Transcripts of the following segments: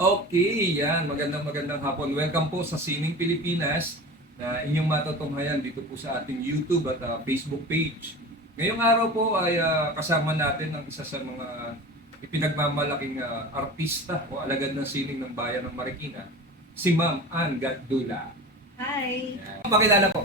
Okay, yan. Magandang hapon. Welcome po sa Sining Pilipinas na inyong matutunghayan dito po sa ating YouTube at Facebook page. Ngayong araw po ay kasama natin ang isa sa mga ipinagmamalaking artista o alagad ng sining ng bayan ng Marikina, si Ma'am Ann Gatdula. Hi! Yan. Pakilala po.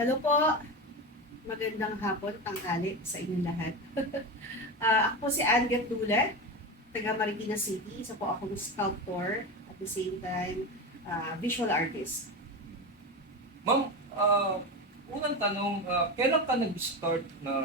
Hello po! Magandang hapon, tanghali sa inyong lahat. Ako po si Ann Gatdula, taga Marikina City. Isa po akong sculptor at the same time visual artist. Ma'am, unang tanong, kailan ka nag-start na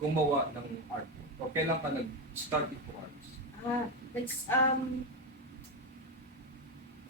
gumawa ng art? O kailan ka nag-start into arts? Ah, nags, um,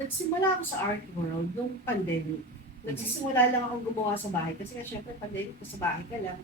Nagsimula ako sa art world nung pandemic. Nagsisimula lang akong gumawa sa bahay kasi syempre pandemic ko sa bahay ka lang.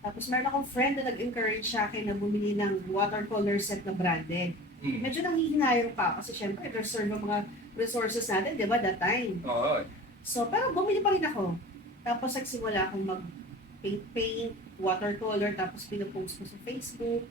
Tapos meron akong friend na nag-encourage sa akin na bumili ng watercolor set na branded. Mm. Medyo nanghihinayang pa kasi syempre reserve ang mga resources natin, di ba, that time. Oo. So, pero bumili pa rin ako. Tapos nagsimula akong mag-paint, watercolor, tapos pinapost ko sa Facebook.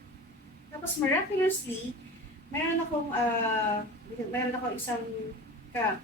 Tapos miraculously, meron akong isang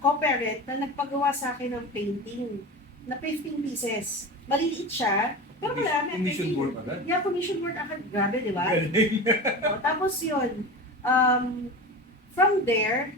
co-parent na nagpagawa sa akin ng painting na 15 pieces. Maliliit siya, pero marami. Commission work agad? Yeah, commission work agad. Grabe, di ba? Galing. Tapos yun, from there,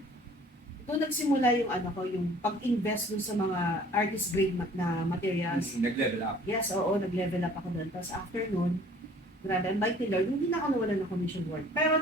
doon nagsimula yung yung pag-invest dun sa mga artist grade na materials. Nag-level up. Yes, oo, nag-level up ako doon. Tapos after nun, grabe, and by Lord, hindi na ako nawalan ng commission work. Pero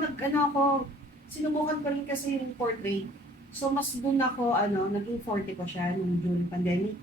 sinubukan ko rin kasi yung portrait. So mas doon ako, naging forte ko siya nung during pandemic.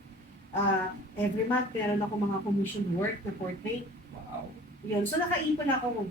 Every month, meron ako mga commission work na portrait. Wow. Yun, so nakaipon ako.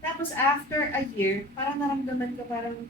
Tapos after a year, parang naramdaman ko parang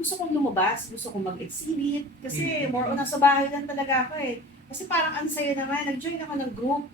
gusto kong lumabas, gusto kong mag-exhibit. Kasi more on nasa bahay lang talaga ako eh. Kasi parang ang saya naman, nag-join ako ng group.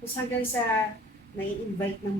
Tapos hanggang sa nai-invite ng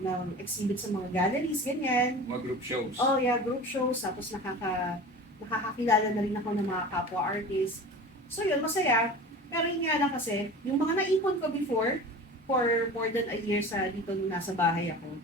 na exhibit sa mga galleries, ganyan. Mga group shows. Oh yeah, group shows. Tapos nakakakilala na rin ako ng mga kapwa artists. So yun, masaya. Pero yun nga lang kasi, yung mga naipon ko before, for more than a year dito nung nasa bahay ako,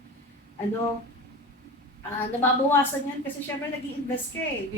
nababawasan yan kasi syempre nag-i-invest ka eh.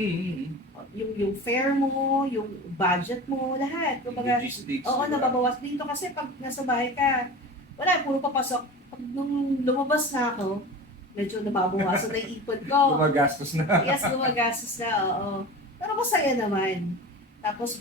Yung fare mo, yung budget mo, lahat. Kumbaga, Logistics. oo, diba? nababawas dito kasi pag nasa bahay ka, wala, puro papasok. Pag nung lumabas na ako, medyo nababawasan na yung ipon ko. Gumagastos na. Yes, gumagastos na, oo. Pero masaya naman. Tapos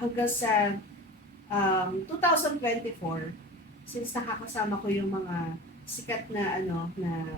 hanggang sa 2024, since nakakasama ko yung mga sikat na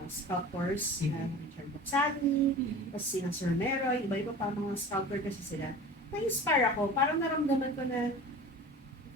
sculptors, na Richard Boxani, tapos sina Sir Meroy, iba-iba pa mga sculptor kasi sila. Na-inspire ako, parang naramdaman ko na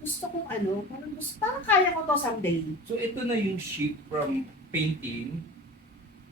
gusto kong parang kaya ko to someday. So ito na yung shift from painting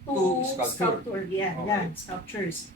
To sculpture. sculpture, yeah, Okay. yeah, sculptures.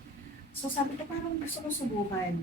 So sabi ko, parang gusto ko subukan.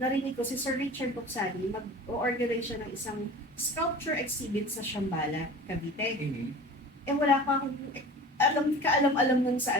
Narinig ko si Sir Richard Boxani, mag-organize siya ng isang sculpture exhibit sa Shambhala, Cavite. Wala pa akong kaalam-alam nun sa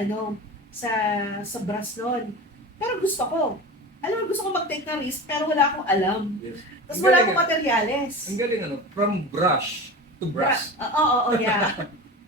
brush nun. Pero gusto ko. Gusto ko mag-take na risk, pero wala akong alam. Yes. Tapos Ang wala galing, akong materyales. Ang galing from brush to brass. Oo, yeah.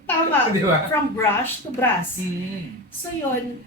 Tama. Di ba? From brush to brass. Mm. So yun,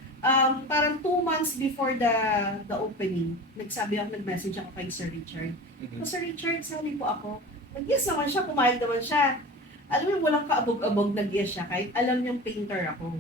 parang 2 months before the opening, nag-message ako kay Sir Richard. Sir Richard, sali po ako. Nag-yes naman siya, pumayag naman siya. Alam mo yung walang kaabog-abog, nag-yes siya kahit alam niyang painter ako.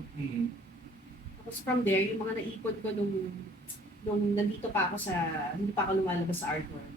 Tapos from there, yung mga naipon ko nung nandito pa ako hindi pa ako lumalabas sa art world.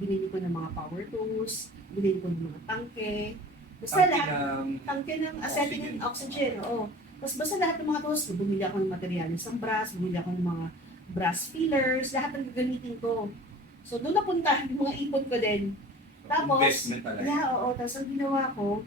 Binili ko ng mga power tools, binili ko ng mga tangke. Basta lahat, tangke ng acetylene and oxygen, oo. Tapos basta lahat ng mga tools, bumili ako ng materials ng brass, bumili ako ng mga brass fillers, lahat ng gagamitin ko. So doon napunta yung mga ipon ko din. Tapos, investment talaga. yeah, oo. Tapos ang ginawa ko,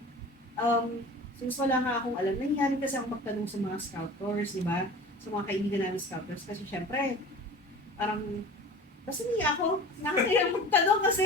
since wala nga akong alam, nangyari kasi ako magtanong sa mga sculptors, di ba? Sa mga kaibigan namin sculptors. Kasi syempre, parang, basta niya ako, nakakaya magtanong kasi.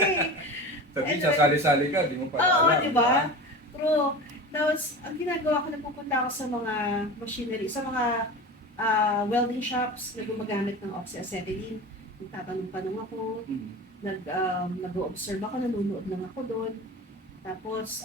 Sabi, sasali-sali ka, di mo pa Oo, alam. di ba? Pero, tapos, ang ginagawa ko, nagpupunta ako sa mga machinery, sa mga welding shops na gumagamit ng oxyacetylene. Nagtatanong-tanong ako, nag-o-observe ako, nanonood lang ako doon. Tapos,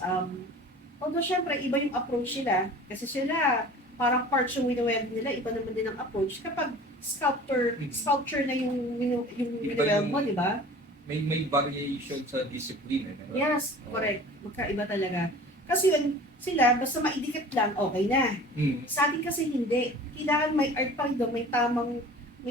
Although syempre, iba yung approach nila. Kasi sila, parang parts yung winoweld nila, iba naman din ang approach. Kapag sculpture na yung Iba winoweld yung- mo, di ba? May variation sa discipline. Eh, no? Yes, Oo. correct. Magkaiba talaga. Kasi yun, sila, basta maidikit lang, okay na. Mm. Sa atin kasi hindi. Kailangan may art pa rin doon, may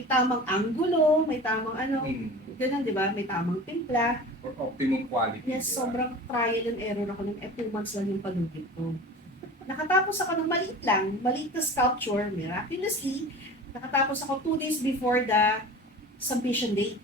tamang angulo, may tamang ano, ganun, di ba? May tamang timpla. For optimum quality. Yes, di ba? sobrang trial and error ako ng 2 months lang yung palugit ko. Nakatapos ako ng maliit na sculpture, miraculously. Nakatapos ako 2 days before the submission date.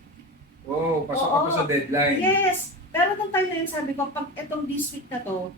Oh, pasok Oo. ako sa deadline. Yes! Pero nung time na yun, sabi ko, pag etong this week na to,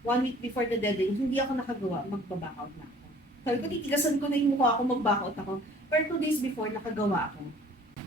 1 week before the deadline, hindi ako nakagawa, magbaback out na ako. Sabi ko, titigasan ko na yung mukha ko, mag-back out ako. Pero 2 days before, nakagawa ako.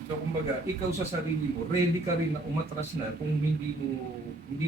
So kumbaga, ikaw sa sarili mo, ready ka rin na umatras na kung hindi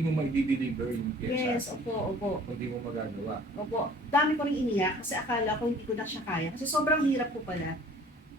mo mai-deliver yung pyesa. Yes, opo. Kung hindi mo magagawa. Opo. Dami ko rin iniyak kasi akala ko hindi ko na siya kaya. Kasi sobrang hirap ko pala.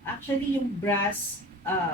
Actually, yung brass,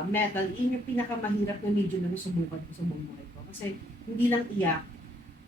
metal, yun yung pinakamahirap na medyo na nasubukan ko sa buong buhay ko. Kasi hindi lang iyak.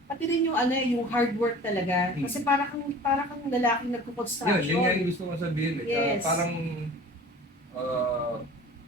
Pati rin yung yung hard work talaga. Kasi para kang lalaking nagko-construction. Yun nga yung gusto ko sabihin. Yes. Parang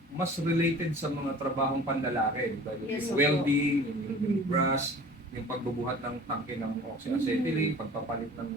mas related sa mga trabahong panlalaki. Diba? Yes, Yung opo. welding, yung Mhm. brass, yung pagbubuhat ng tangke ng oxyacetylene, pagpapalit ng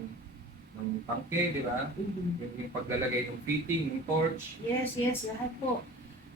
tangke, di ba? Mhm. Yung paglalagay ng fitting, ng torch. Yes, lahat po.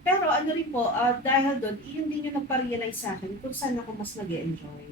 Pero ano rin po, dahil doon, yun din yung nagpa-realize sa akin kung saan ako mas nag-enjoy.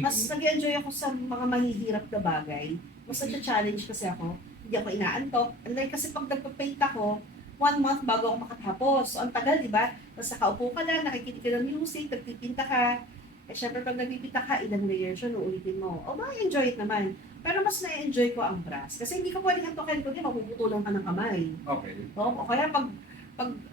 Mas nag-enjoy ako sa mga mahihirap na bagay. Mas nag-challenge kasi ako. Hindi ako inaantok. Unlike kasi pag nagpa-paint ako, 1 month bago ako makatapos. So, ang tagal, di ba? Tapos nakaupo ka lang, nakikinig ka ng music, nagpipinta ka. Eh, syempre, pag nagpipinta ka, ilang layers yun, uulitin mo. Ma-enjoy it naman. Pero mas na-enjoy ko ang brass. Kasi hindi ka pwedeng antokin ko, di mapuputulan ka ng kamay. Okay. O kaya pag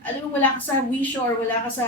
alam mo, wala ka sa wish or wala ka sa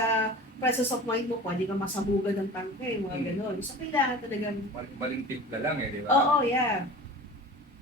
presence of mind mo, pwede ka masabugan ng tangke, mga gano'n. So, kailangan talagang Maling timpla lang eh, di ba? Oo, yeah.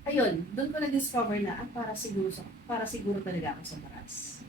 Ayun, doon ko na-discover na, para siguro talaga ako sa brass.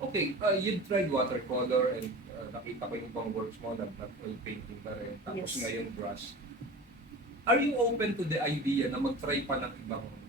Okay, you tried watercolor and nakita ko yung pang works mo, nag-oil painting ka rin, tapos Yes. ngayon brush. Are you open to the idea na mag-try pa ng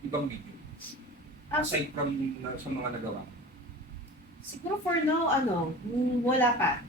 ibang medium? Aside from sa mga nagawa? Siguro for now, wala pa.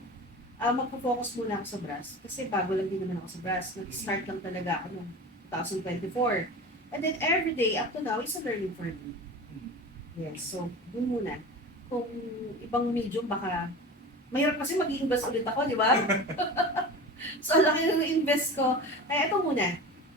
Magpo-focus muna ako sa brass. Kasi bago lang din naman ako sa brass. Nag-start lang talaga ako noong 2024. And then every day, up to now, is a learning for me. Yes, so, dun muna. Kung ibang medium, baka mahirap kasi mag-i-invest ulit ako, di ba? So, laki na invest ko. Kaya ito muna,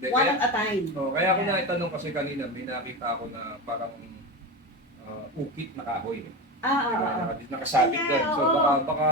one at a time. Kaya ako Yeah. na itanong kasi kanina, may nakita ako na parang ukit na kahoy. Nakasabit Kaya, doon. So oo. baka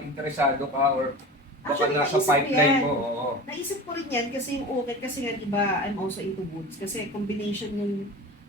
interesado ka or baka Actually, nasa naisip ko pipeline yan. mo. Oo. Naisip ko rin yan kasi yung ukit, kasi nga diba, I'm also into woods. Kasi combination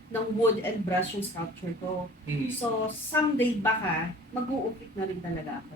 ng wood and brush yung sculpture ko. Hmm. So, someday baka, mag-uukit na rin talaga ako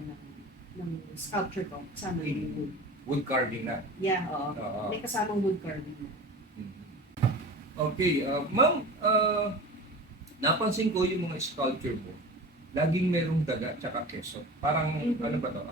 ng sculpture ko. Kasama yung wood. Wood carving na. Yeah, oo. Oo. May kasamang wood carving na. Okay, ma'am, napansin ko yung mga sculpture mo, laging merong daga tsaka keso. Parang, Mhm. ano ba to?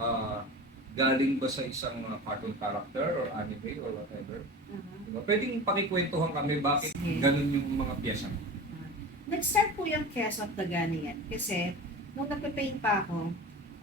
Galing ba sa isang cartoon character or anime or whatever? Uh-huh. Diba? Pwedeng pakikwentuhan kami bakit Sige. ganun yung mga pyesa mo. Nag-start po yung Keso at Daga na yan. Kasi, nung nagpe-paint pa ako,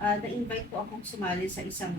na-invite po akong sumali sa isang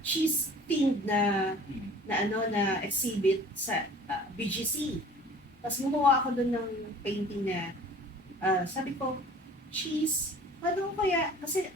cheese-themed na exhibit sa BGC. Tapos gumawa ako doon ng painting na, sabi ko, cheese, ano kaya, kasi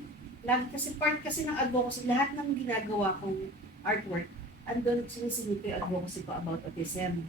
part kasi ng advocacy, lahat ng ginagawa kong artwork, andun sinisingit ko yung advocacy ko about autism.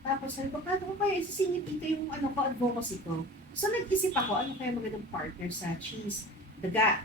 Tapos sabi ko, paano ko kaya isisingit dito yung advocacy ko? So nag-isip ako, ano kaya magandang partner sa cheese, daga.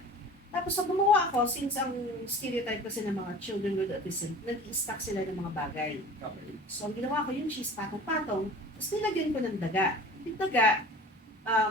Tapos so gumawa ako, since ang stereotype kasi ng mga children with autism, nag-i-stack sila ng mga bagay. Okay. So ginawa ko yung cheese patong-patong, tapos nilagyan ko ng daga. Yung daga,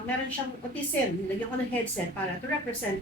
meron siyang autism, nilagyan ko ng headset para to represent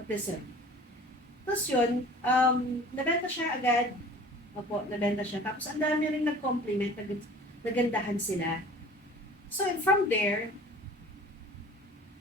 autism. Tapos yun, nabenta siya agad. Opo, nabenta siya. Tapos ang dami rin nag-compliment, nagandahan sila. So from there,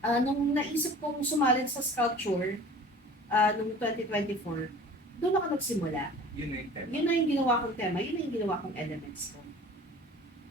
nung naisip kong sumali sa sculpture, nung 2024, doon ako nagsimula. Yun na yung tema. Yun na yung ginawa kong tema, yun na yung ginawa kong elements ko.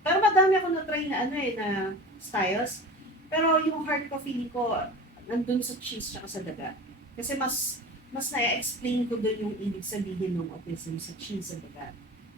Pero madami ako na-try na na styles. Pero yung heart ko, feeling ko, nandun sa cheese tsaka sa daga. Kasi mas na-explain ko doon yung ibig sabihin ng autism sa cheese and daga.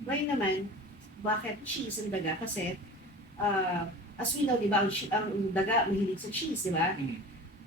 Ngayon naman, bakit cheese and daga? Kasi, as we know, di ba, ang daga mahilig sa cheese, di ba? Mm.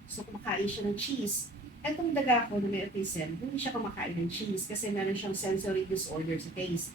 So, kumakain siya ng cheese. Etong daga ko na may autism, hindi siya kumakain ng cheese kasi meron siyang sensory disorder sa taste.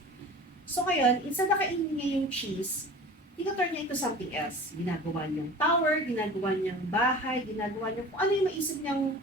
So, ngayon, instead na kainin niya yung cheese, ito-turn niya into something else. Ginagawa niyang tower, ginagawa niyang bahay, ginagawa niyang kung ano yung maisip niyang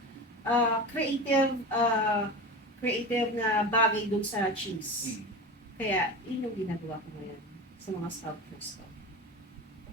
creative na bagay dun sa cheese. Mm. Kaya, yun yung ginagawa ko ngayon sa mga sculptures ko.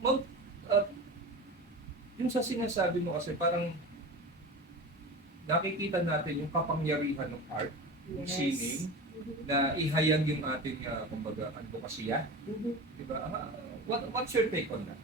Ma'am, yung sa sinasabi mo kasi parang nakikita natin yung kapangyarihan ng art, yung sining, na ihayag yung ating, kumbaga, advokasya. Mhm. Diba? What's your take on that?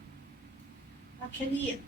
Actually,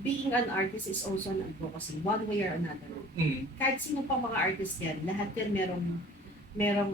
being an artist is also an advocacy, one way or another. Mm. Kahit sino pang mga artist yan, lahat yan merong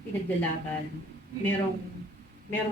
pinaglalaban, merong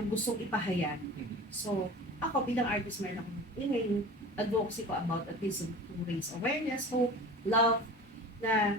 gustong ipahayag. Mm. So, ako bilang artist, meron akong, yun nga yung advocacy ko about autism to raise awareness, hope, love, na,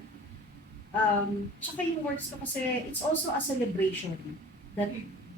tsaka yung works ko kasi, it's also a celebration that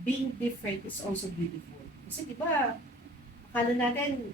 being different is also beautiful. Kasi di ba, akala natin,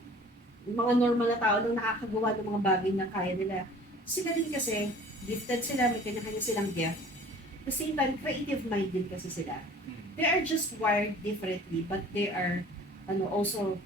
yung mga normal na tao lang nakakagawa ng mga bagay na kaya nila. Sila din kasi, gifted sila, may kanya-kanya silang gift. At the same time, creative mind din kasi sila. Mm. They are just wired differently, but they are also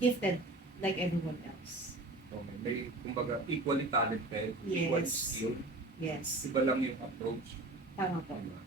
gifted like everyone else. Okay. May, kumbaga, equally talented, equally Yes. skilled. Yes, Iba lang yung approach. tama po. Diba?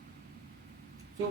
So,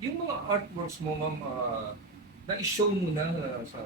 yung mga artworks mo, ma'am, na-show mo na sa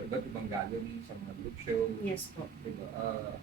iba't ibang gallery, sa mga group show. Yes po. Diba?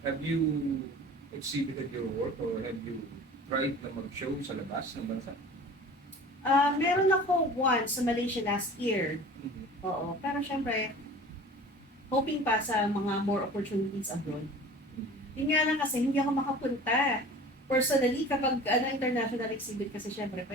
Have you exhibited your work or have you tried na mag-show sa labas ng bansa? Meron ako once sa Malaysia last year. Mhm. Oo. Pero syempre, hoping pa sa mga more opportunities abroad. Yun nga lang kasi hindi ako makapunta. Personally, kapag international exhibit kasi syempre,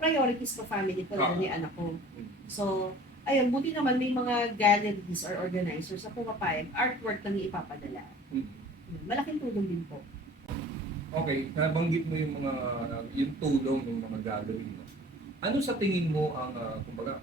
priorities ko family ko, lalo yung anak ko. So, ayun, buti naman may mga galleries or organizers na pumapayag, artwork lang yung ipapadala. Mhm. Malaking tulong din po. Okay, nabanggit mo yung mga yung tulong ng mga gallery mo. Ano sa tingin mo ang kumbaga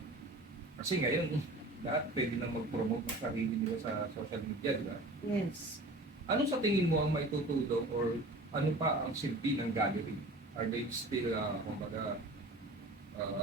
kasi ngayon lahat pwede na mag-promote ng sarili nila sa social media, di ba? Yes. Ano sa tingin mo ang maitutulong or ano pa ang silbi ng gallery? Are they still kumbaga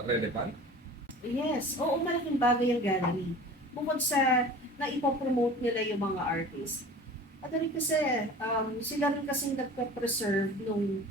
relevant? Yes. Oo, malaking bagay ang gallery. Bukod sa na ipopromote nila yung mga artists. At rin kasi, sila rin kasi nagpo-preserve nung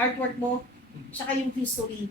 artwork mo, tsaka yung history,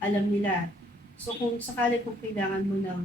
alam nila. So kung sakali kung kailangan mo ng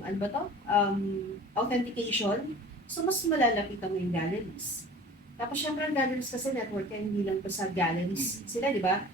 ano ba to? Authentication, so mas malalapitan mo yung galleries. Tapos syempre ang galleries kasi network yan, hindi lang basta galleries sila, di ba?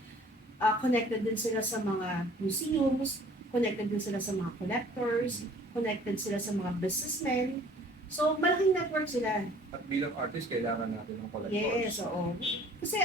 Connected din sila sa mga museums, connected din sila sa mga collectors, connected sila sa mga businessmen. So, malaking network sila. At bilang artist, kailangan natin ng collectors. Yes, oo. Kasi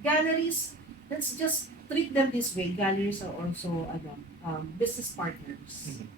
galleries, let's just treat them this way. Galleries are also business partners. Mhm.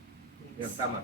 Yeah, tama.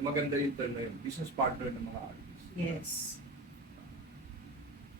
Maganda yung term na yun. Business partner ng mga artists. Yes.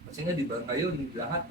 Kasi nga, di ba, ngayon, lahat,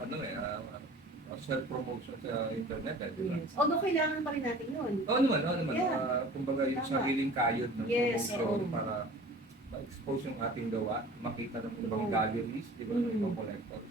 self-promotion sa internet, di ba? Yes. Although kailangan pa rin natin yun. Oo naman. Yeah. Kumbaga yung Tama. sariling kayod ng Yes, promotion oo. para ma-expose yung ating gawa, makita ng ibang Oo. galleries, di ba, ng Mm. ibang collectors.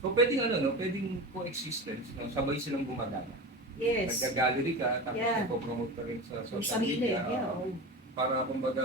So, pwedeng coexistence, sabay silang gumagana. Yes. Nagka-gallery ka, tapos Yeah. nagpo-promote ka rin sa Yung social sarili. media. Yeah, oo. Para, kumbaga,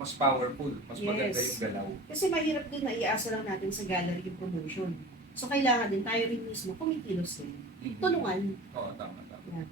mas powerful, mas maganda Yes. yung galaw. Kasi mahirap din na iasa lang natin sa gallery yung promotion. So, kailangan din tayo rin mismo kumikilos din. Tulungan. Oo, tama. Yeah.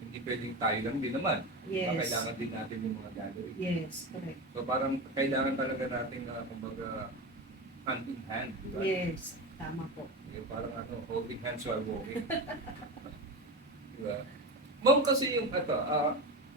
Hindi pwedeng tayo lang din naman. Yes. Kailangan din natin yung mga gallery. Yes, correct. So parang kailangan talaga natin kumbaga hand in hand, di ba? Yes, tama po. Yung parang holding hands while walking. Di ba? Ma'am, kasi yung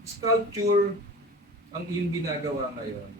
sculpture ang iyong ginagawa ngayon.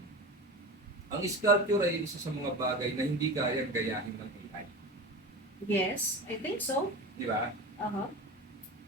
Ang sculpture ay isa sa mga bagay na hindi kayang gayahin ng AI. Yes, I think so. Di ba? Uh-huh.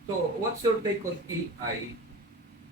So, what's your take on AI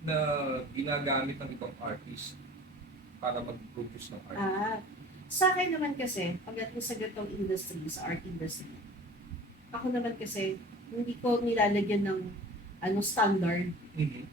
na ginagamit ng ibang artist para mag-produce ng art? Sa akin naman kasi, pagdating sa ganitong industry, sa art industry, ako naman kasi, hindi ko nilalagyan ng standard. Mhm.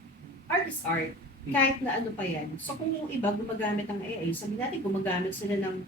Art is art. Kahit na ano pa yan. So kung yung iba gumagamit ng AI, sabi natin gumagamit sila ng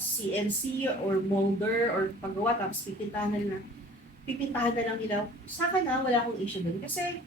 CNC or molder or paggawa, tapos pipintahan na lang nila. Sa akin wala akong issue dun. Kasi,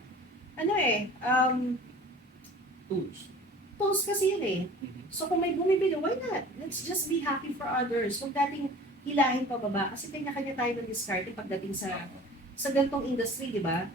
Tools. tools kasi yun eh. Mhm. So kung may bumibili, why not? Let's just be happy for others. Huwag nating hilahin pababa. Kasi kanya-kanya tayo ng discard pagdating sa ganitong industry, di ba?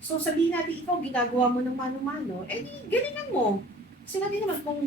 So sabihin natin, ikaw ginagawa mo ng mano-mano, di galingan mo. Kasi natin naman kung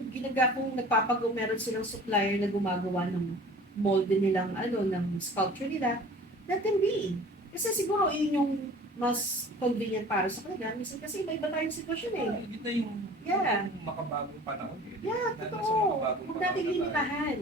nagpapagawa, meron silang supplier na gumagawa ng mold nilang, ng sculpture nila, let them be. Kasi siguro yun yung mas convenient para sa kanila. Minsan kasi iba-iba tayong sitwasyon eh. Yun na yung makabagong panahon eh. Yeah, Nasa totoo. makabagong Huwag panahon natin na tayo. limitahan.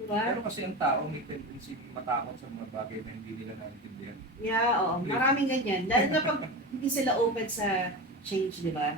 Diba? Pero kasi ang tao may tendency matakot sa mga bagay na hindi nila naintindihan. Yeah, oo. Maraming ganyan. Lalo na pag hindi sila open sa change, di ba?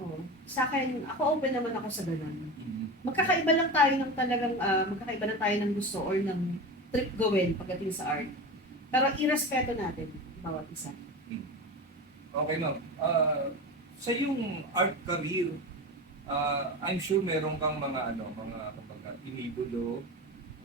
Oo. Sa akin, ako open naman ako sa ganun. Magkakaiba lang tayo ng gusto or ng trip gawin pagdating sa art. Pero irespeto natin bawat isa. Okay, ma'am. Sa yung art career, I'm sure meron kang mga kumbaga, inibulo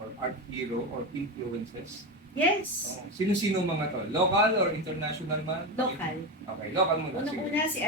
or art hero or influences. Yes. Sino-sino mga to? Local or international man? Local. Okay, local muna. Sige. Unang-una si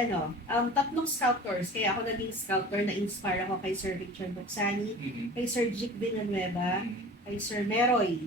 tatlong sculptors. Kaya ako naging sculptor, na-inspire ako kay Sir Richard Bocsani, kay Sir Jic Villanueva, kay Sir Meroy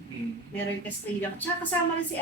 Castrillo. Tsaka kasama rin si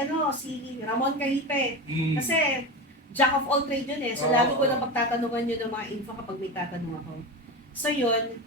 Ramon Cahipe. Kasi jack of all trade yun eh. So lagi ko na pagtatanungan yun ng mga info kapag may tatanong ako. So yun,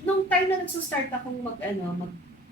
nung time na nagsa-start akong mag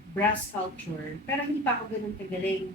brass sculpture, pero hindi pa ako ganun kagaling.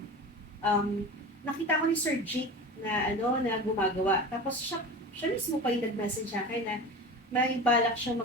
Nakita ko ni Sir Jic na na gumagawa. Tapos siya mismo pa yung nag-message sa akin na may balak siya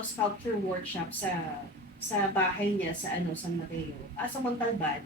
sculpture workshop sa bahay niya sa San Mateo, sa Montalban.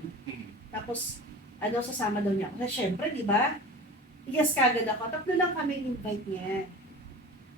Tapos sasama daw niya ako. Na syempre, di ba? Yes, kagad ako. Tatlo lang kami invite niya.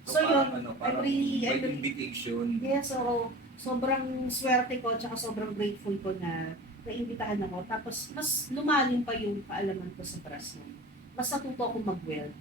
So yun, parang invitation. Yes, so sobrang swerte ko, tsaka sobrang grateful ko na naimbitahan ako. Tapos mas lumalim pa yung kaalaman ko sa brass mo. Mas natuto akong mag-weld.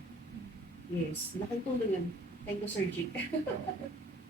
Yes, laking tulong yun. Thank you, Sir Jic.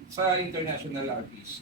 Sa international artist,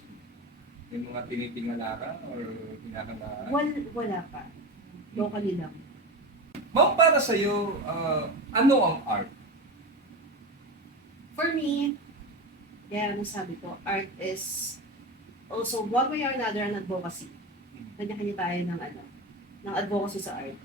may mga tinitingala ka or kinakala? Wala pa. Locally lang. Ma'am, para sa'yo, ano ang art? For me, sabi ko, art is also one way or another an advocacy. Kanya-kanya tayo ng advocacy sa art.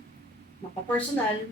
Mapa-personal,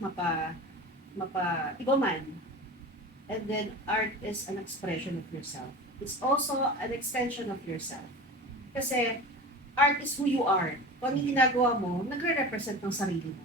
iba man. And then, art is an expression of yourself. It's also an extension of yourself. Kasi, art is who you are. Kung ano yung ginagawa mo, nagre-represent ng sarili mo.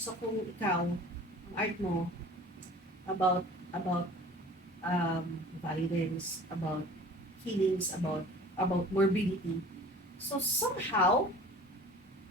So, kung ikaw, ang art mo, about violence, about feelings, about morbidity. So, somehow,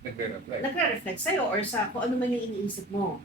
nagre-reflect sa'yo or sa kung ano man yung iniisip mo.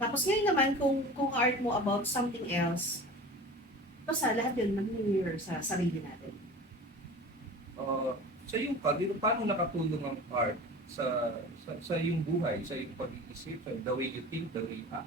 Tapos ngayon naman, kung art mo about something else, basta lahat yun nag-mirror sa sarili natin. Sa iyong career, paano nakatulong ang art sa iyong buhay, sa iyong pag-iisip, sa the way you think, the way you act?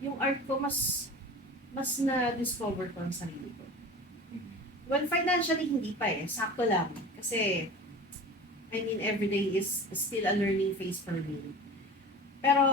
Yung art ko, mas na-discover ko ang sarili ko. Well, financially, hindi pa eh. Sakto lang. Kasi, everyday is still a learning phase for me. Pero,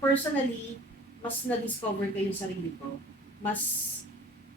personally, mas na-discover ko yung sarili ko. Mas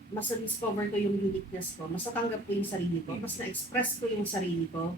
na-discover ko yung uniqueness ko. Mas natanggap ko yung sarili ko. Mas na-express ko yung sarili ko.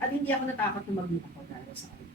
At hindi ako natakot na maging ako dahil sa akin.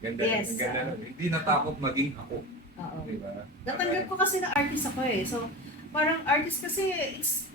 Ganda, yes, ganda. Hindi natakot maging ako. Oo. Diba? Natanggap ko kasi na artist ako eh. So, parang artist kasi,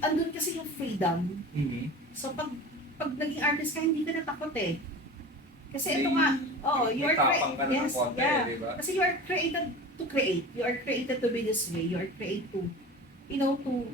andun kasi yung freedom. So, pag naging artist ka, hindi ka natakot eh. Kasi ito nga, you are created, diba? Kasi you are created to create. You are created to be this way. You are created to,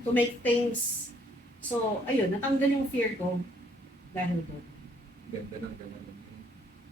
to make things. So, ayun, natanggal yung fear ko dahil doon. Ganda ng.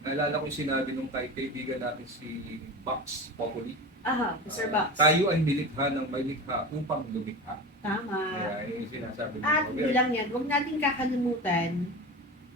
Naalala ko yung sinabi nung kaibigan natin si Box Populi. Aha, Mr. Box. Tayo ay nilikha ng may likha upang lumikha. Tama. Kaya yun yung sinasabi mo. At hindi lang yan, huwag natin kakalimutan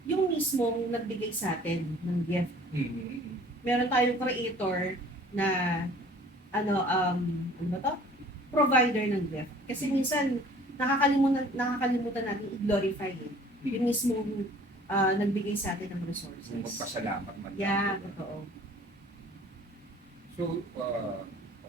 yung mismong nagbigay sa atin ng gift. Mm-hmm. Meron tayong creator na ano ba to? Provider ng gift. Kasi minsan nakakalimutan natin i-glorify yung mismong nagbigay sa atin ng resources. Magpasalamat man. Yeah, totoo. So,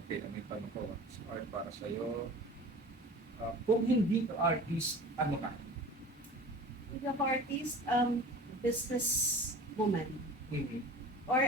okay, may tanong ko. Si Art para sa'yo. Kung hindi ka artist, ano ka? Hindi ako artist, business woman. Mm-hmm. Or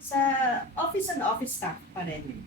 sa office and office staff pa rin.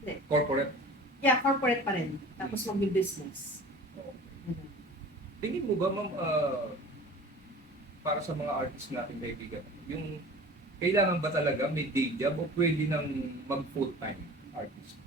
Hindi. Corporate. Yeah, corporate pa rin. Tapos mag-business. Okay. Tingin mo ba, ma'am, para sa mga artist natin kaibigan, yung kailangan ba talaga may day job o pwede nang mag-full-time artist?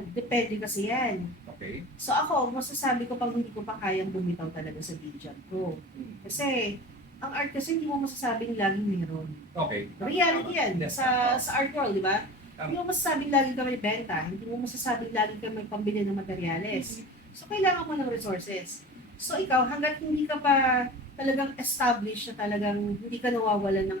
Depende kasi yan. Okay. So ako, masasabi ko pag hindi ko pa kayang bumitaw talaga sa day job ko. Kasi, ang art kasi hindi mo masasabing laging meron. Okay. Reality yan. Yes, Sa art world, di ba? Hindi mo masasabing laging ka may benta. Hindi mo masasabing laging ka may pambili ng materyales. So, kailangan mo ng resources. So, ikaw, hanggat hindi ka pa talagang established na talagang hindi ka nawawalan ng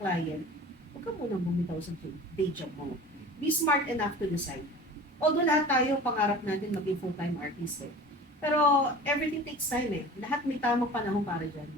client, huwag ka munang bumitaw sa day job mo. Be smart enough to decide. Although lahat tayo, pangarap natin maging full-time artist eh. Pero everything takes time eh. Lahat may tamang panahon para dyan.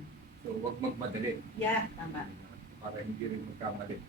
So, huwag magmadali. Yeah, tama. Para hindi rin magkamali.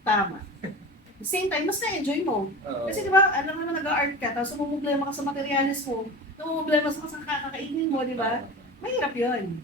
Tama. At the same time, mas na-enjoy mo. Kasi di ba, alam naman nag-art ka, tapos umumblema ka sa materialis mo, umumblema sa kakakainin mo, di ba? Mahirap yun.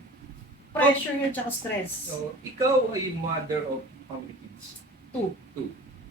Pressure yun, tsaka stress. So, ikaw ay mother of how many kids? Two.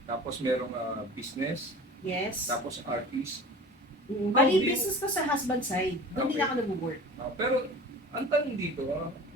Tapos merong business, Yes. tapos artist. Bali, How do you- business ko sa husband side. Doon din Okay. ako nag-work. Pero, ang tanong dito,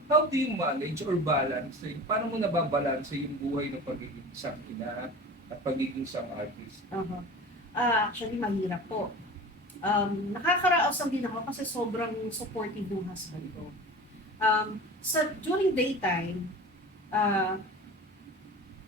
how do you manage or balance? Paano mo nababalance yung buhay ng pagiging isang ina at pagiging isang artist? Uh-huh. Actually, mahirap po. Nakakaraos din ako kasi sobrang supportive ng husband ko. During daytime,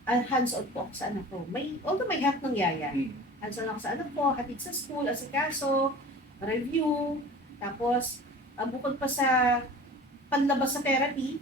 hands-on po ako sa anak ko. Although may help ng yaya. Hands-on ako sa anak ko, hatid sa school, asikaso, review, tapos bukod pa sa panlabas sa therapy,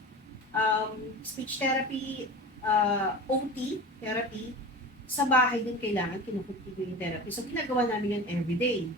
speech therapy, OT therapy, sa bahay din kailangan kinukontinue yung therapy. So, ginagawa namin yan everyday.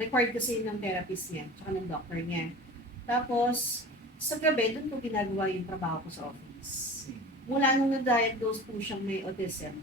Required kasi yun ng therapist niya, tsaka ng doctor niya. Tapos, sa gabi, doon ko ginagawa yung trabaho ko sa office. Mula nung na-diagnose po siyang may autism,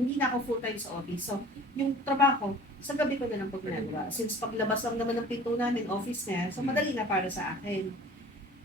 hindi na ako full-time sa office. So, yung trabaho, sa gabi ko na lang po ginagawa. Since paglabas lang naman ng pinto namin, office niya, so madali na para sa akin.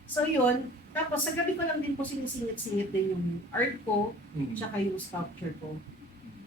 So, yun. Tapos, sa gabi ko lang din po sinisingit-singit din yung art ko, tsaka yung sculpture ko.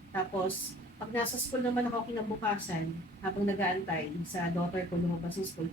Tapos, pag nasa school naman ako kinabukasan, habang nag-aantay sa daughter ko lumabas ng school,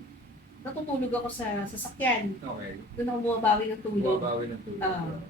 natutulog ako sa sasakyan. Okay. Doon ako bumabawi ng tulog. Bumabawi ng tulog.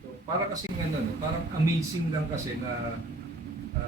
So, para kasing parang amazing lang kasi na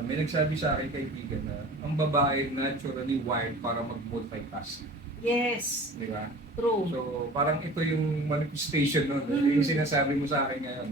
may nagsabi sa akin kaibigan na ang babae naturally wired para mag-multitask. Yes, Di ba? true. So, parang ito yung manifestation nun. Yung sinasabi mo sa akin ngayon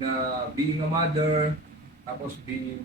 na being a mother, tapos being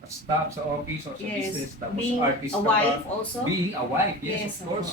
a staff sa office or sa business, tapos being artist a ka wife pa. also. Being a wife, yes, Yes, of course.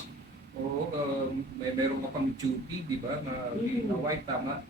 Oo, meron ka pang duty, di ba, na being a wife, tama.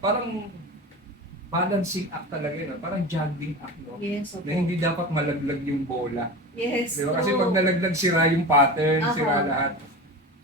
Parang balancing act talaga yun. Parang juggling act, no? Yes, Na hindi dapat malaglag yung bola. Yes, Di ba? Kasi true. pag nalaglag, sira yung pattern, sira Aha. lahat.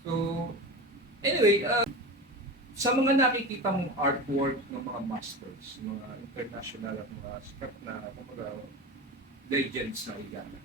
So, anyway, sa mga nakikita mong artwork ng mga masters, mga international at mga sikat na legends na igana,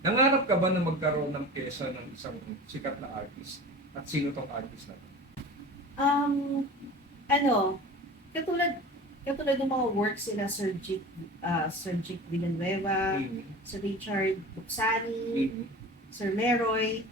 nangarap ka ba na magkaroon ng pyesa ng isang sikat na artist? At sino tong artist na to? Katulad ng mga works sila Sir Jake Villanueva, Sir Richard Buksani, Sir Meroy,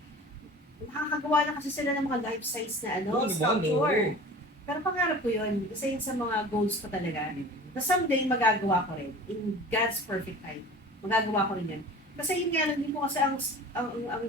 nakakagawa na kasi sila ng mga life-size na sculpture. Pero pangarap ko yun, isa yun sa mga goals ko talaga, na someday magagawa ko rin, in God's perfect time, magagawa ko rin yan. Kasi yun nga lang din po kasi ang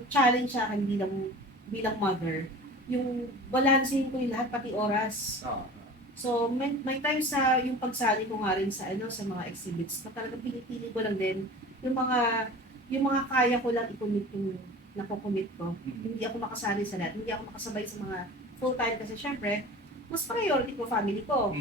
challenge sa akin bilang mother, yung balansehin ko yung lahat pati oras. So, may times sa yung pagsali ko nga rin sa sa mga exhibits na talagang pinipili ko lang din yung mga kaya ko lang i-commit yung nakocommit ko. Hindi ako makasali sa lahat. Hindi ako makasabay sa mga full-time kasi syempre, mas priority ko family ko.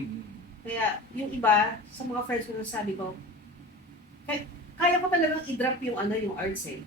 Kaya yung iba, sa mga friends ko sabi ko, kaya ko talagang i-drop yung yung arts eh.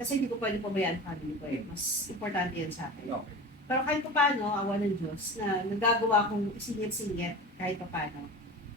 Kasi hindi ko pwede pabayaan family ko eh. Mas importante yan sa akin. Okay. Pero kahit pa paano, awa ng Diyos, na nagagawa kong isingit-singit kahit pa paano.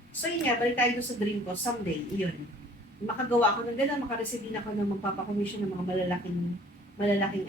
So yun nga, balik tayo doon sa dream ko, someday, iyon. Makagawa ako ng gano'n, makareceive din ako ng magpapakommission ng mga malalaking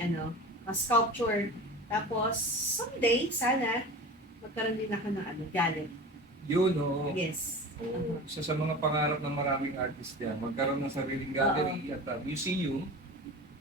sculpture. Tapos, someday, sana, magkaroon din ako ng gallery. Yun, oo. Yes. Isa sa mga pangarap ng maraming artist yan, magkaroon ng sariling gallery at museum.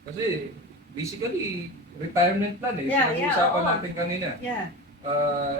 Kasi, basically, retirement plan eh. Yeah, Pinag-uusapan oo. natin kanina. Yeah.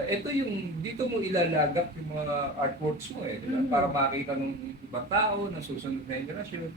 Ito dito mo ilalagak yung mga artworks mo eh, di ba? Para makita ng ibang tao, ng susunod na generasyon.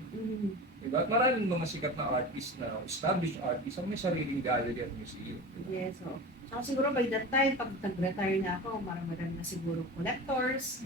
Di ba? At maraming mga sikat na artist na established artist ang may sariling gallery at museum. Diba? Yes, so. Tsaka siguro by that time, pag nag-retire na ako, marami na siguro collectors,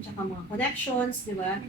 tsaka mga connections, di ba?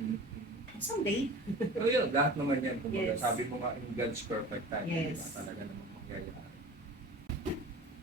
Someday. Pero yun, lahat naman yan. Kumbaga, Yes. sabi mo nga in God's perfect time, Yes. diba? Talaga namang mangyayari.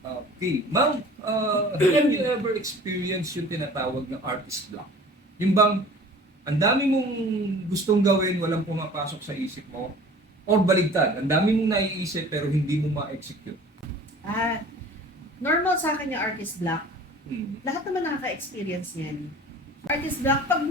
Okay. Ma'am, have you ever experienced yung tinatawag na artist block? Yung bang, ang dami mong gustong gawin, walang pumapasok sa isip mo? Or baligtad, ang dami mong naiisip pero hindi mo ma-execute? Normal sa akin yung artist block. Lahat naman nakaka-experience yan. Artist block, pag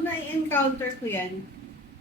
na-encounter ko yan,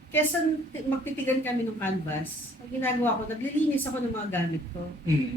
kesa magtitigan kami ng canvas, ang ginagawa ko, naglilinis ako ng mga gamit ko.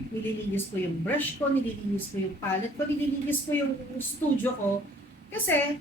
Nililinis ko yung brush ko, nililinis ko yung palette ko, nililinis ko yung studio ko. Kasi,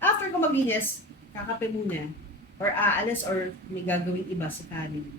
after ko maglinis, kakape muna. Or aalis or may gagawing iba sa kanin.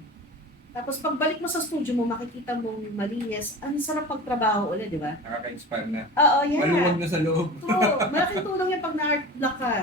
Tapos pagbalik mo sa studio mo, makikita mong malinis, ang sarap pagtrabaho ulit, di ba? Nakaka-inspire na. Oo, yeah. Maluwag na sa loob. True. Malaking tulong yan pag na-art block ka.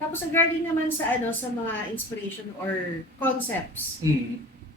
Tapos regarding naman sa sa mga inspiration or concepts.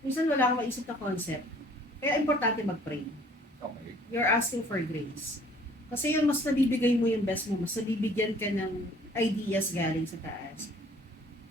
Minsan wala akong maisip na concept. Kaya importante mag-pray. Okay. You're asking for grace. Kasi yun, mas nabibigay mo yung best mo. Mas nabibigyan ka ng ideas galing sa taas.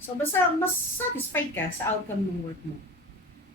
So, basta mas satisfied ka sa outcome ng work mo.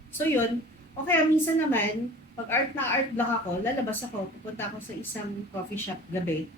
So, yun. Okay, minsan naman, pag art block ako, lalabas ako, pupunta ako sa isang coffee shop gabi.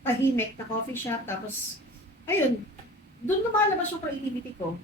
Tahimik na coffee shop, tapos, ayun, doon lumalabas yung creativity ko.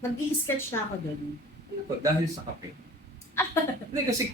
Nag-i-sketch na ako doon. Ano to? Dahil sa kape? Hindi kasi,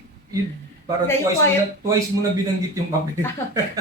parang Hindi, yung twice mo na binanggit yung kape.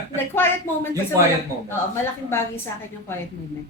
Like, quiet moment. Yung kasi quiet moment. Oo, malaking bagay sa akin yung quiet moment.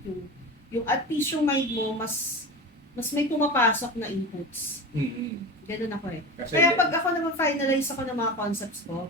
Yung at peace yung mind mo, mas may pumapasok na inputs. Ganun ako eh. Kasi, Kaya pag ako naman finalize ako ng mga concepts ko,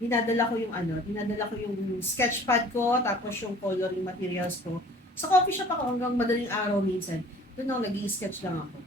dinadala ko yung sketchpad ko, tapos yung coloring materials ko. Sa coffee shop ako hanggang madaling araw minsan. Doon ako nag-i-sketch lang ako.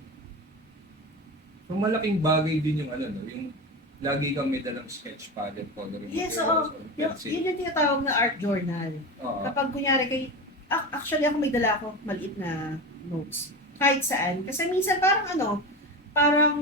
so malaking bagay din yung yung lagi kang may dalang sketch pad and coloring Yes, materials oo. or Yun pencil. yung tinatawag na art journal. Oo. Kapag kunyari actually ako may dala ako maliit na notes. Kahit saan. Kasi minsan parang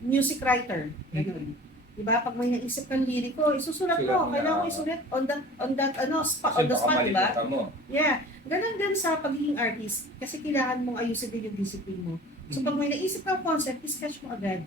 music writer. Ganun. Diba? Pag may naisip kang liriko, isusulat Sulat mo. mo na, Kailangan mo oo. isulat on the spot, Kasi baka diba? malimutan mo. Yeah. Ganun din sa pagiging artist. Kasi kailangan mong ayusin din yung discipline mo. So pag may naisip kang concept, sketch mo agad.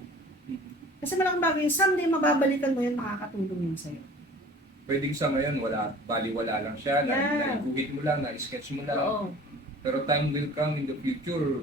Kasi malaking bagay yun. Someday mababalikan mo yun, makakatulong yun sa'yo. Pwedeng sa ngayon, baliwala lang siya, Yeah. naiguhit mo lang, na-sketch mo lang. Oo. Pero time will come in the future,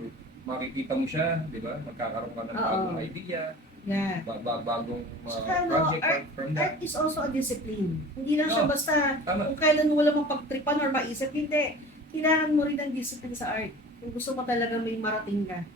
makikita mo siya, di ba? Magkakaroon ka ng Oo. bagong idea, Yeah. bagong Saka project from that. art is also a discipline. Hindi lang siya Oo. basta Tama. kung kailan mo wala mong pagtripan or maisip, hindi. Kailangan mo rin ng discipline sa art. Kung gusto mo talaga may marating ka.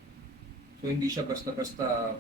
So hindi siya basta-basta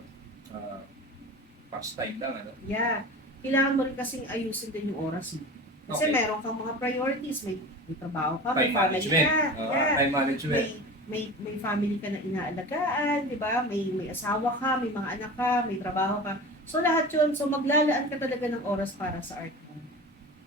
pastime lang, Yeah. Kailangan mo rin kasing ayusin din yung oras mo. Kasi Okay. meron kang mga priorities. May trabaho ka, may Time family management. ka. Yeah. Time management. May family ka na inaalagaan, di ba? May asawa ka, may mga anak ka, may trabaho ka. So lahat yun. So maglalaan ka talaga ng oras para sa art mo.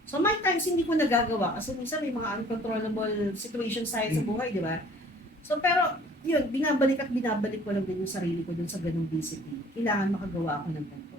So may times hindi ko nagagawa kasi minsan may mga uncontrollable situations tayo sa buhay, di ba? So pero yun, binabalik ko lang din yung sarili ko dun sa ganung discipline. Kailangan makagawa ako ng ganito.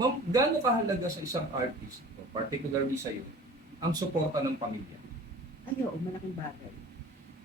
Ma'am, gaano kahalaga sa isang artist, particularly sa iyo, ang suporta ng pamilya. Ay, oo, malaking bagay.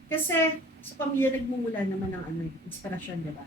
Kasi sa pamilya nagmumula naman ng inspirasyon, di ba?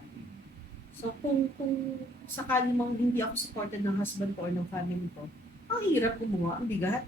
So kung sakali mong hindi ako supported ng husband ko or ng family ko, ang hirap gumawa, ang bigat.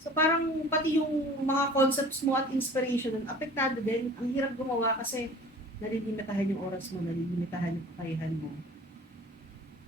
So parang pati yung mga concepts mo at inspiration nun, apektado din. Ang hirap gumawa kasi nalilimitahan yung oras mo, nalilimitahan yung kakayahan mo.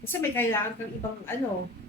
Kasi may kailangan kang ibang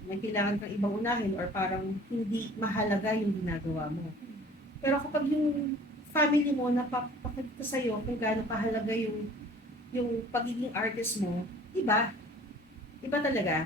may kailangan kang ibang unahin or parang hindi mahalaga yung ginagawa mo. Pero kapag yung family mo napapakita sa'yo kung gaano kahalaga yung pagiging artist mo, iba. Iba talaga.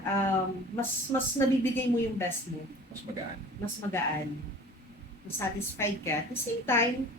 Mas nabibigay mo yung best mo. Mas magaan. Mas magaan. Mas satisfied ka. At the same time,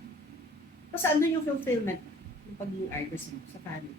mas andun yung fulfillment ng pagiging artist mo sa family.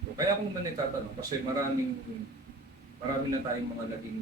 So, kaya kung man itatanong, kasi marami na tayong mga naging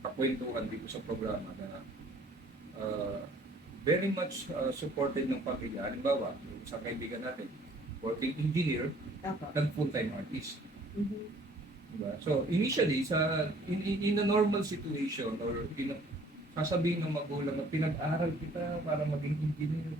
kakwentuhan dito sa programa na very much supported ng pamilya. Halimbawa, yung sa kaibigan natin, working engineer, Tama. nag-full-time artist. Mhm. Diba? So, initially, in a normal situation, or sasabihin ng magulang na pinag-aral kita para maging engineer.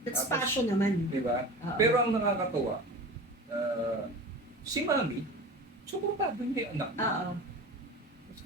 That's Tapos, passion naman. Diba? Oo. Pero ang nakakatawa, si mami, suportado niya yung anak niya. Oo.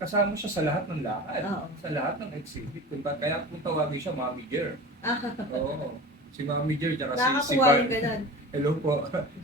Kasama siya sa lahat ng lakad, Oo. sa lahat ng exhibit. Kaya kung tawagin siya, Mami Jer. Ah, Oo. Si Mami Jer, tsaka si nakakatuwa Bar. yung ganun. Hello po.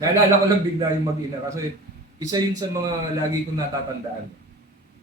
Naalala ko lang bigla yung mag-ina kasi isa yun sa mga lagi kong natatandaan.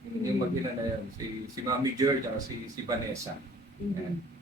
Yung mag-ina na yan, si Mami Jer, tsaka si Vanessa. Mhm.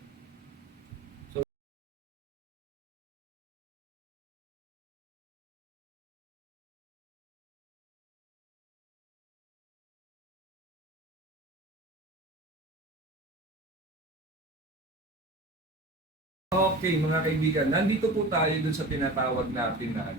Okay, mga kaibigan, nandito po tayo dun sa tinatawag natin na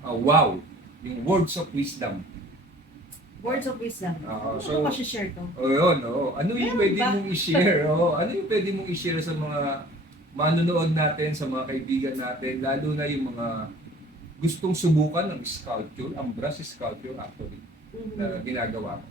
wow, yung words of wisdom. Words of wisdom. Oo, Ano so- ba share to? O yun, oo. Ano yung Meron pwede ba? mong i-share? Oo, ano yung pwede mong i-share sa mga manonood natin, sa mga kaibigan natin, lalo na yung mga gustong subukan ng sculpture, ang brush sculpture actually, Mhm. na ginagawa mo.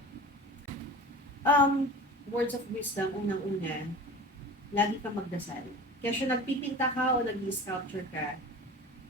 Words of wisdom, unang-una, lagi kang magdasal. Kaya siya nagpipinta ka o nag-sculpture ka,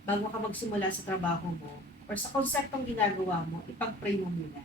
bago ka magsimula sa trabaho mo, or sa konseptong ginagawa mo, ipag-pray mo muna.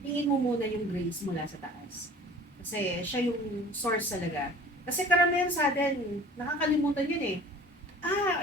Tingin mo muna yung grace mula sa taas. Kasi siya yung source talaga. Kasi karamihan sa atin, nakakalimutan yun eh.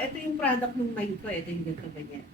Ito yung product ng mind ko, ito yung ganito, ganyan.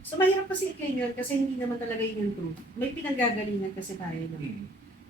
So mahirap kasi i-claim yun kasi hindi naman talaga yun yung truth. May pinanggagalingan kasi tayo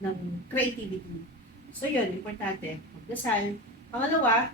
ng creativity. So yun, importante. Magdasal. Pangalawa,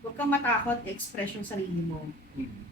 huwag kang matakot i-express yung sarili mo.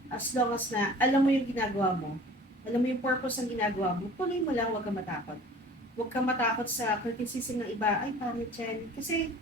As long as na alam mo yung ginagawa mo, alam mo yung purpose ng ginagawa mo, tuloy mo lang, huwag kang matakot. Huwag kang matakot sa criticism ng iba, ay pangit yan. Kasi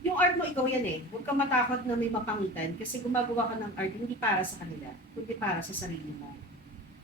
yung art mo, ikaw yan eh. Huwag kang matakot na may mapangitan kasi gumagawa ka ng art hindi para sa kanila, kundi para sa sarili mo.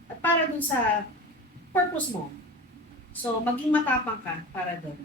At para dun sa purpose mo. So, maging matapang ka para dun.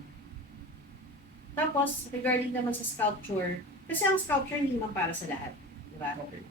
Tapos, regarding naman sa sculpture, kasi ang sculpture hindi naman para sa lahat. Di ba? Okay.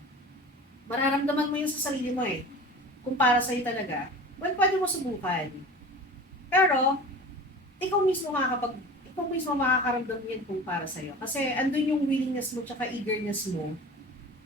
Mararamdaman mo yun sa sarili mo eh. Kung para sa'yo talaga, well, pwede mo subukan. Pero, ikaw mismo makakaramdam yan kung para sa'yo. Kasi andun yung willingness mo tsaka eagerness mo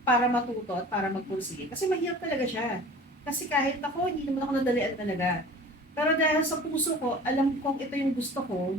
para matuto at para magpursige. Kasi mahirap talaga siya. Kasi kahit ako, hindi naman ako nadalian talaga. Pero dahil sa puso ko, alam kong ito yung gusto ko,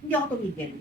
hindi ako tumigil.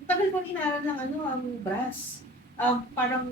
Ang tagal ko inaral ng ang brass. Parang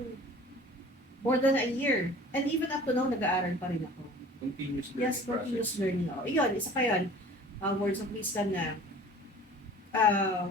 more than a year. And even up to now, nag-aaral pa rin ako. Continuous learning Yes, continuous process. learning ako. Iyon, isa pa yun. Words of wisdom na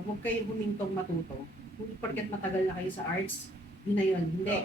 huwag kayong humintong matuto. Hindi porket matagal na kayo sa arts, yun na yun. Hindi.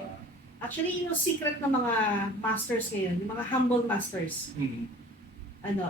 Actually, yung secret ng mga masters ngayon, yung mga humble masters,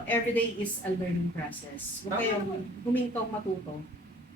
every day is a learning process. Huwag Tama kayong naman. humintong matuto.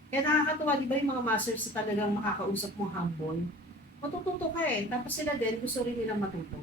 Kaya nakakatuwa, di ba yung mga masters na talagang makakausap mo humble? Matututo ka eh. Tapos sila din, gusto rin nilang matuto.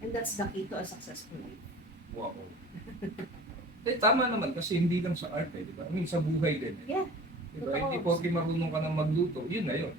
And that's the key to a successful life. Wow. Tama naman kasi hindi lang sa art di ba? I mean, sa buhay din. Yeah. Di ba? Totoo. Hindi porke marunong ka na magluto, yun na yun.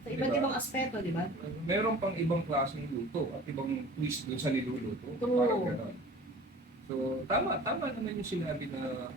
Sa iba't Diba? ibang aspeto, di ba? Meron pang ibang klaseng luto at ibang twist dun sa niluluto. True. Parang gano'n. So, tama naman yung sinabi na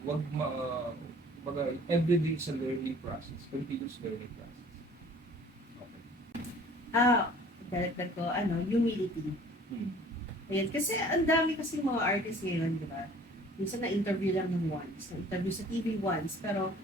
Kumbaga, everyday is a learning process, continuous learning process. Okay. Dagdag ko, humility. Ayan, kasi ang dami kasi mga artists ngayon, di ba? Minsan na-interview lang ng once, na-interview sa TV once, pero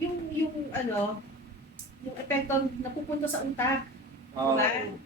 yung epekto napupunta sa utak, Oh. diba?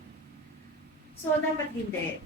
So, dapat hindi.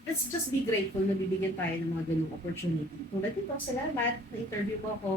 Let's just be grateful na bibigyan tayo ng mga ganung opportunity. Tulad dito, salamat, na-interview mo ako.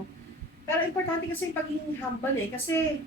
Pero importante kasi yung pagiging humble kasi,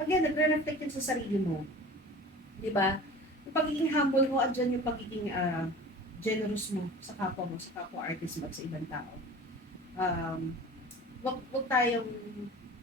again, nagre-reflect yun sa sarili mo. Di ba? Yung pagiging humble mo, andyan yung pagiging generous mo, sa kapwa artist mo at sa ibang tao. Wag tayong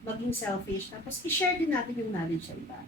maging selfish, tapos i-share din natin yung knowledge sa iba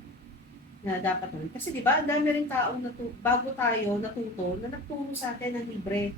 na dapat nun. Kasi di ba, ang dami rin taong bago tayo natuto, na nagturo sa atin ng libre.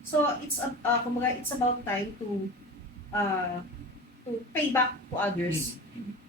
So, kumbaga, it's about time to pay back to others.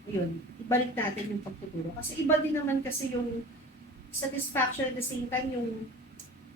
Yun, ibalik natin yung pagtuturo. Kasi iba din naman kasi yung satisfaction at the same time yung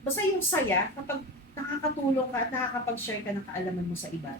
basta yung saya kapag nakakatulong ka at nakakapag-share ka ng kaalaman mo sa iba.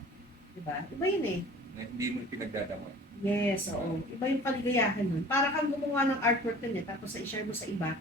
Diba? Iba yun eh. Na hindi mo pinagdadamay. Yes, oo. Iba yung kaligayahan nun. Para kang gumawa ng artwork nun tapos i-share mo sa iba.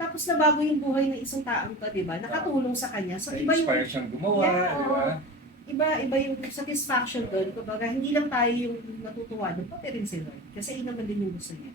Tapos nabago yung buhay ng isang taong to, diba? Nakatulong sa kanya. So, iba yung Na-inspire siyang gumawa, Yeah, di ba? iba yung satisfaction doon. Kumbaga, hindi lang tayo yung natutuwa doon, pati rin si Lord. Kasi yun naman din yung gusto niya.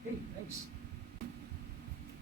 Okay, nice.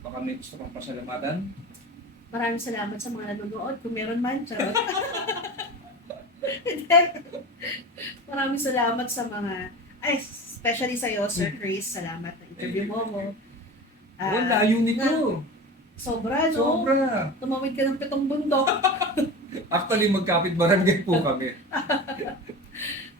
Baka may gusto kang pasalamatan? Maraming salamat sa mga nanonood. Kung meron man, charot. Maraming salamat sa mga, especially sa'yo, Sir Chris. Salamat na interview mo ako. Oh, layo nito. Sobra, no? Sobra. Tumawid ka ng 7 bundok. Actually, magkapit barangay po kami.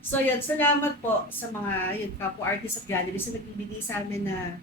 So, yun. Salamat po sa mga kapwa artists at galleries na nagbibigay sa amin na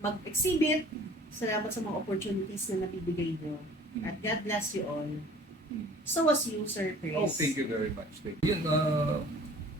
mag-exhibit. Salamat sa mga opportunities na nabibigay nyo. At God bless you all. So was you, Sir Chris. Oh, thank you very much. Thank you. Yun,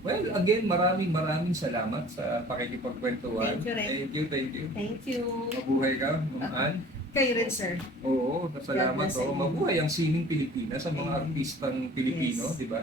well, again, maraming salamat sa pakikipagkwentuhan. Thank you, Ren. Thank you. Thank you. Mabuhay ka, Ma'am. Kayo rin, sir. Oo, salamat. God bless Oo, you. mabuhay ang sining Pilipinas sa mga Amen. artistang Pilipino, Yes. di ba?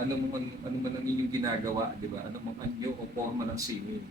Ano man ang inyong ginagawa, di ba? Ano mang anyo o forma ng sining.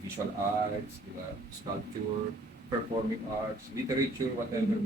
Visual arts, di ba? Sculpture, performing arts, literature, whatever.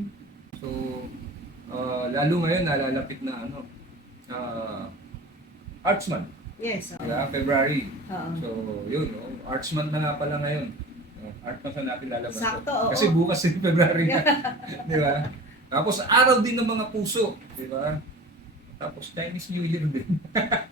So, lalo ngayon nalalapit na Arts Month, Yes. di ba? February. Oo. So, yun, Arts Month na nga pala ngayon. Art Month na natin lalaban. Sakto, oo. Kasi bukas din February na. Di ba? Tapos araw din ng mga puso. Di ba? Tapos Chinese New Year din.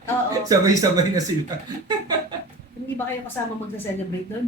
Oo. Sabay-sabay na sila. Hindi ba kayo kasama magsa-celebrate doon?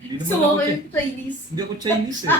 Hindi naman So, ako, kayo Chinese. hindi ako Chinese eh.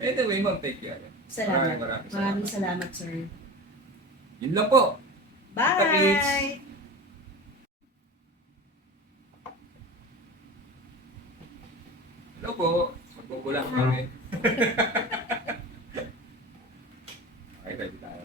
Anyway, ma'am, take care. Salamat. Maraming Salamat, sir. Yun lang po. Bye! Hello po. Magbubulang kami. Okay, ready tayo.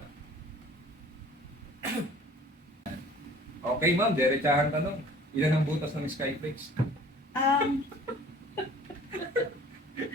Okay, ma'am. Diretsahan tanong. Ilan ang butas ng Skyflex?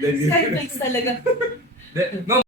Skyflex talaga. Ma'am.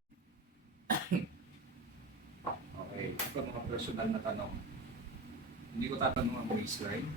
Okay. Ito mga personal na tanong. Hindi ko tatanong ang waistline.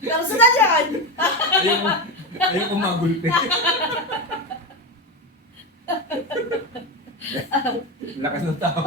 Personal yan! Ayaw ko magulpe. Lakas ng tao.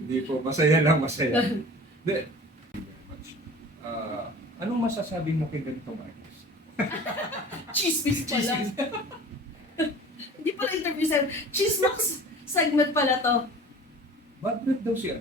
Hindi po, masaya lang, masaya. Thank you very much. Anong masasabi mo kay ganitong artist? Chismis pala. Hindi pala interview sa Chismis segment pala to. Bad mood daw siya.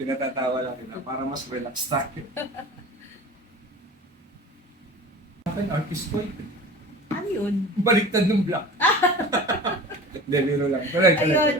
Pinatatawa lang kita para mas relax tayo. Akin artist ko eh. Ano yun? Baliktad ng black. Deliro lang. Tuloy. Ayun.